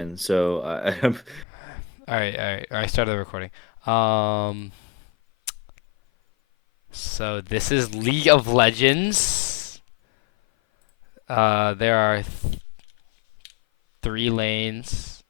And so All right. I started the recording. Um, so this is League of Legends. There are 3 lanes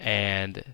and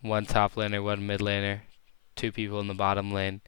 one top laner, one mid laner, 2 people in the bottom lane,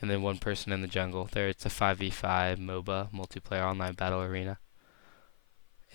and then 1 person in the jungle. It's a 5v5 MOBA, multiplayer online battle arena,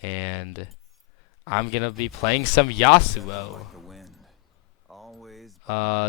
and I'm gonna be playing some Yasuo.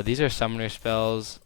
These are summoner spells.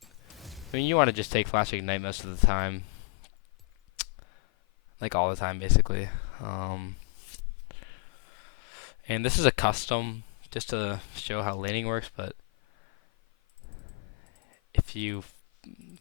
I mean, you want to just take Flash Ignite most of the time, like all the time, basically. Um, And this is a custom just to show how laning works, but if you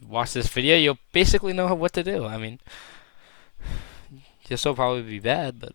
watch this video, you'll basically know what to do. I mean, this will probably be bad, but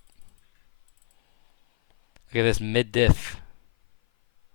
look at this mid diff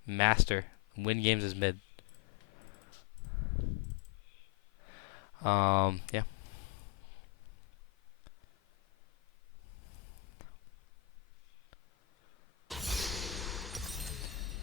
master. Win games is mid. Yeah.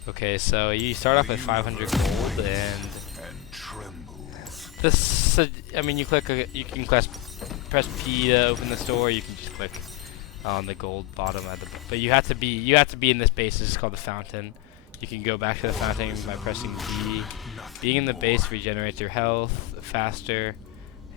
Okay, so you start off at 500 gold, and this. I mean, you can press P to open the store. You can just click on the gold bottom at the. But you have to be in this base. This is called the fountain. You can go back to the fountain by pressing B. Being in the base regenerates your health faster,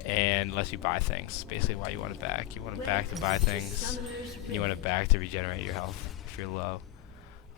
and lets you buy things. Basically, why you want it back. You want it back to buy things, and you want it back to regenerate your health if you're low.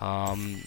Um,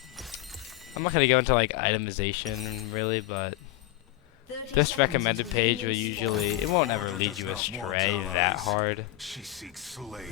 I'm not gonna go into like itemization really, but this recommended page will usually it won't ever lead you astray that hard.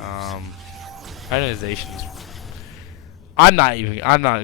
Um, Itemizations. I'm not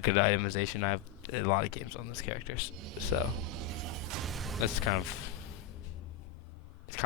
good at itemization. I have a lot of games on this character, so that's it's kind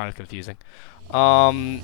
of confusing. Um,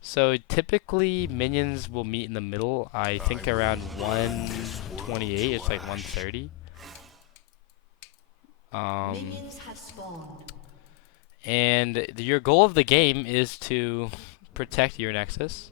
so typically minions will meet in the middle. I think around 128. It's like 130. Um, and your goal of the game is to protect your nexus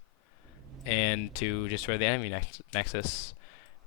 and to destroy the enemy nexus.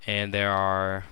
And there are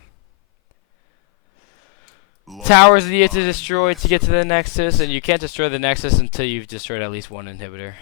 towers that you have to destroy to get to the nexus, and you can't destroy the nexus until you've destroyed at least one inhibitor.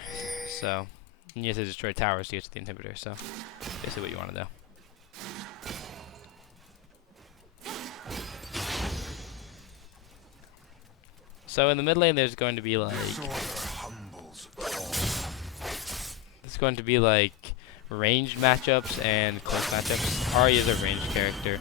So you have to destroy towers to get to the inhibitor. So basically what you want to do. So in the mid lane, there's going to be ranged matchups and close matchups. Ahri is a ranged character.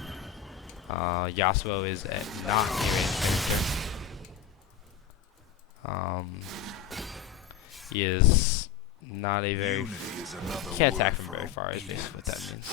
Yasuo is not a ranged character. He is not a very. You can't attack from very far. Is basically what that means.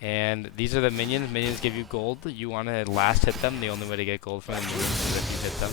And these are the minions. Minions give you gold. You want to last hit them. The only way to get gold from them is if you hit them.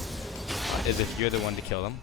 Is if you're the one to kill them.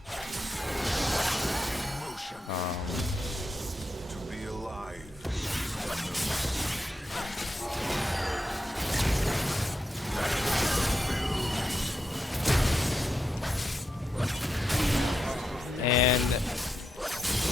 And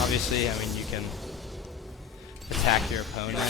obviously, I mean, you can attack your opponent.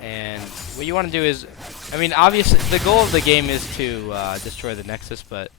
And what you want to do is, I mean, obviously, the goal of the game is to destroy the Nexus, but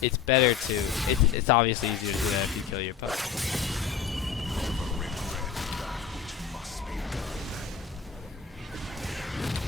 it's better to, it's obviously easier to do that if you kill your opponent.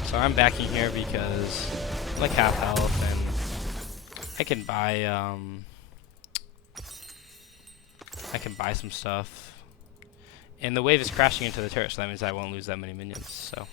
So I'm backing here because I'm like half health, and I can buy some stuff. And the wave is crashing into the turret, so that means I won't lose that many minions. So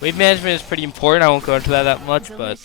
wave management is pretty important. I won't go into that much, but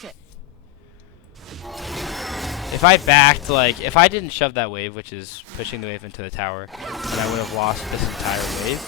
if I backed, like, if I didn't shove that wave, which is pushing the wave into the tower, then I would have lost this entire wave,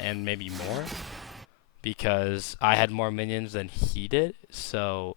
and maybe more, because I had more minions than he did. So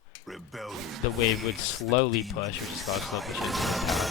the wave would slowly push, which is called slow pushing into the tower.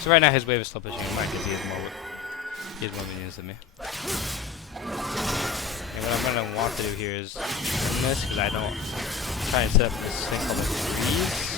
So right now his wave is slow pushing him back because he has more minions than me. And what I'm gonna want to do here is win this because I don't. try and set up this thing called the freeze.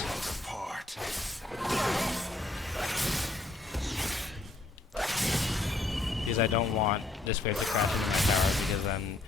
Because I don't want this wave to crash into my tower, because then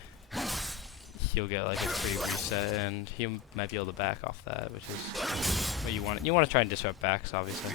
he'll get like a free reset, and he might be able to back off that, which is what you want. You want to try and disrupt backs, obviously.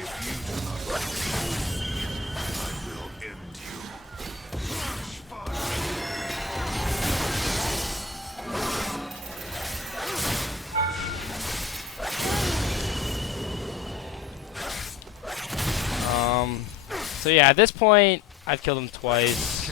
So yeah, at this point, I've killed him twice.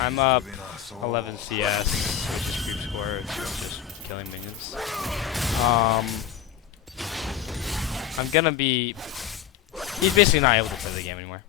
I'm up 11 CS, which is creep score, which is just killing minions. I'm gonna be... He's basically not able to play the game anymore.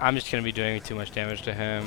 I'm just gonna be doing too much damage to him.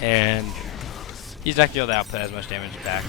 And he's not gonna be able to output as much damage back.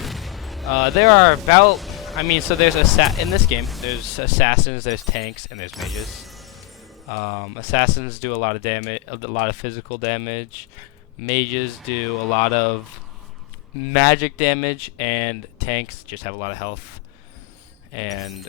There are about... I mean, so there's in this game, there's assassins, there's tanks, and there's mages. Assassins do a lot of damage, a lot of physical damage. Mages do a lot of magic damage, and tanks just have a lot of health. And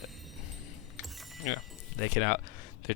yeah, they can out.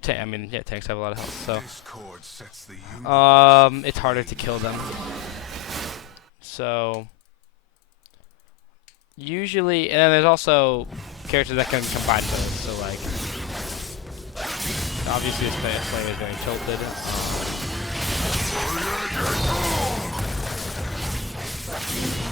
I mean, yeah, tanks have a lot of health. So it's harder to kill them. So usually, and then there's also characters that can combine both. So like, obviously this player is very tilted.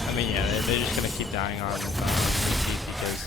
I mean, yeah, they're just gonna keep dying on because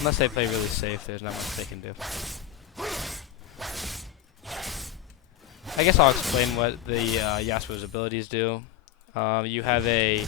unless they play really safe, there's not much they can do. I guess I'll explain what the Yasuo's abilities do. You have a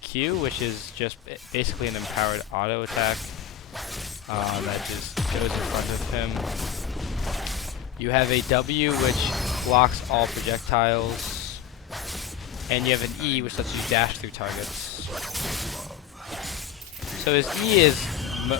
Q, which is just basically an empowered auto attack that just goes in front of him. You have a W, which blocks all projectiles, and you have an E, which lets you dash through targets. So his E is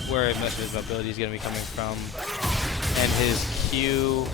where most of his mobility is going to be coming from, and his Q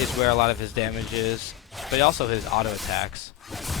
is where a lot of his damage is, but also his auto attacks.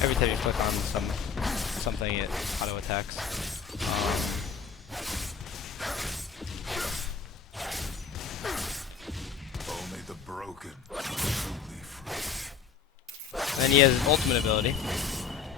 Every time you click on something, it auto attacks. Only the broken are truly free. Then he has his ultimate ability,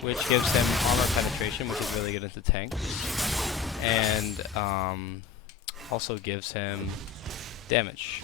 which gives him armor penetration, which is really good into tanks, and also gives him damage.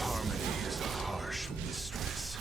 Harmony is a harsh mistress.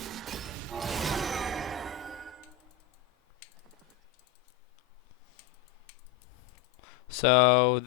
So,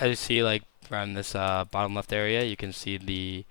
as you see, like around this bottom left area, you can see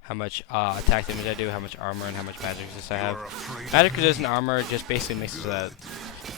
how much attack damage I do, how much armor, and how much magic resist I have. Magic resist and armor just basically makes it so that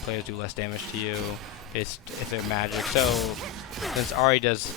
players do less damage to you if they're magic. So, since Ahri does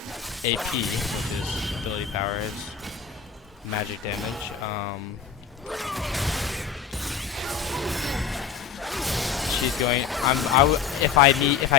AP, which is ability power, is magic damage. She's going. If I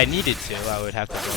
needed to, I would have to go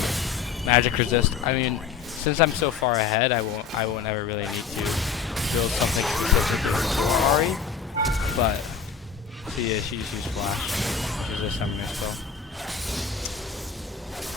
magic resist. I mean, since I'm so far ahead, I won't ever really need to build something specific for Ahri. But she just used flash, which is a summoner spell.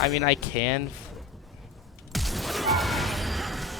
I mean, I can.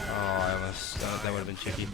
Oh, I almost that would have been tricky.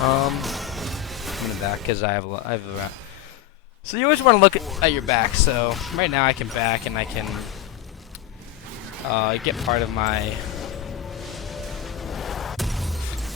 I'm gonna back because I have a So you always want to look at your back. So right now I can back and I can get part of my.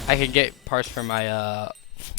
I can get parts from my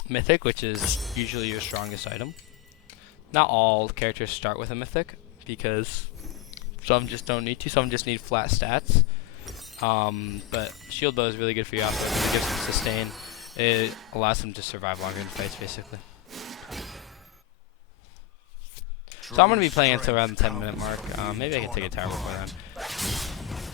mythic, which is usually your strongest item. Not all characters start with a mythic because some just don't need to. Some just need flat stats. But shield bow is really good for you after it gives them sustain. It allows them to survive longer in fights, basically. So I'm going to be playing until around the 10-minute mark. Maybe I can take a tower before then.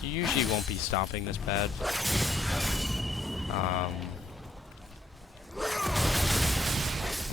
You usually won't be stomping this bad. I'm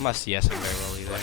not CSing very well either.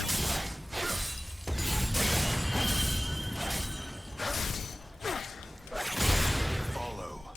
Follow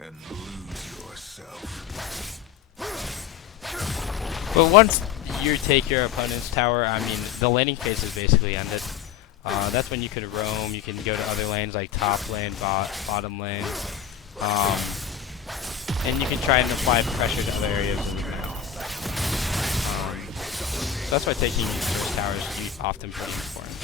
and lose yourself. But once you take your opponent's tower, I mean, the laning phase is basically ended. That's when you could roam. You can go to other lanes like top lane, bottom lane, and you can try and apply pressure to other areas. So that's why taking your first tower is often pretty important.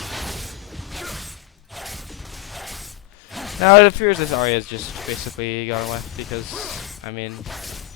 Now it appears this Arya has just basically got away because, I mean,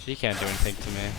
she can't do anything to me.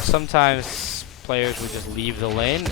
Sometimes players will just leave the lane,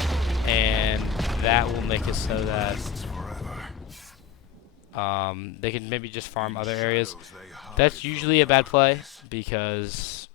and that will make it so that they can maybe just farm other areas. That's usually a bad play because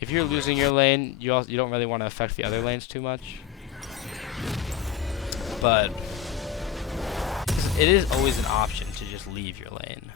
if you're losing your lane, you don't really want to affect the other lanes too much. But it is always an option to just leave your lane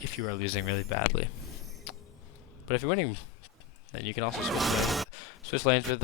if you are losing really badly. But if you're winning, then you can also switch lanes with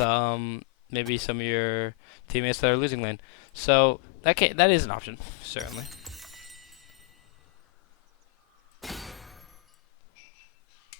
maybe some of your teammates that are losing lane. So that is an option, certainly.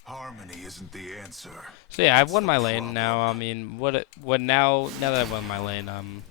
Harmony isn't the answer. So yeah, I've won my lane now. I mean, now that I've won my lane, I'm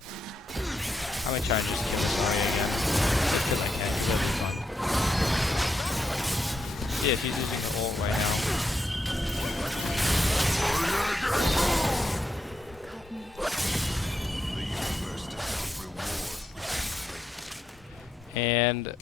gonna try and just kill this Arya again just because I can. It's really fun. Yeah, she's using her ult right now. And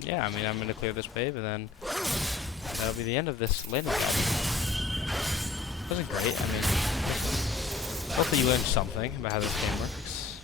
yeah, I mean, I'm gonna clear this wave, and then that'll be the end of this laning battle. Wasn't great. I mean, hopefully you learned something about how this game works.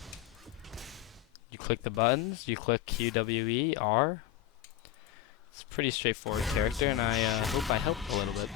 You click the buttons. You click Q, W, E, R. It's a pretty straightforward character, and I hope I helped a little bit.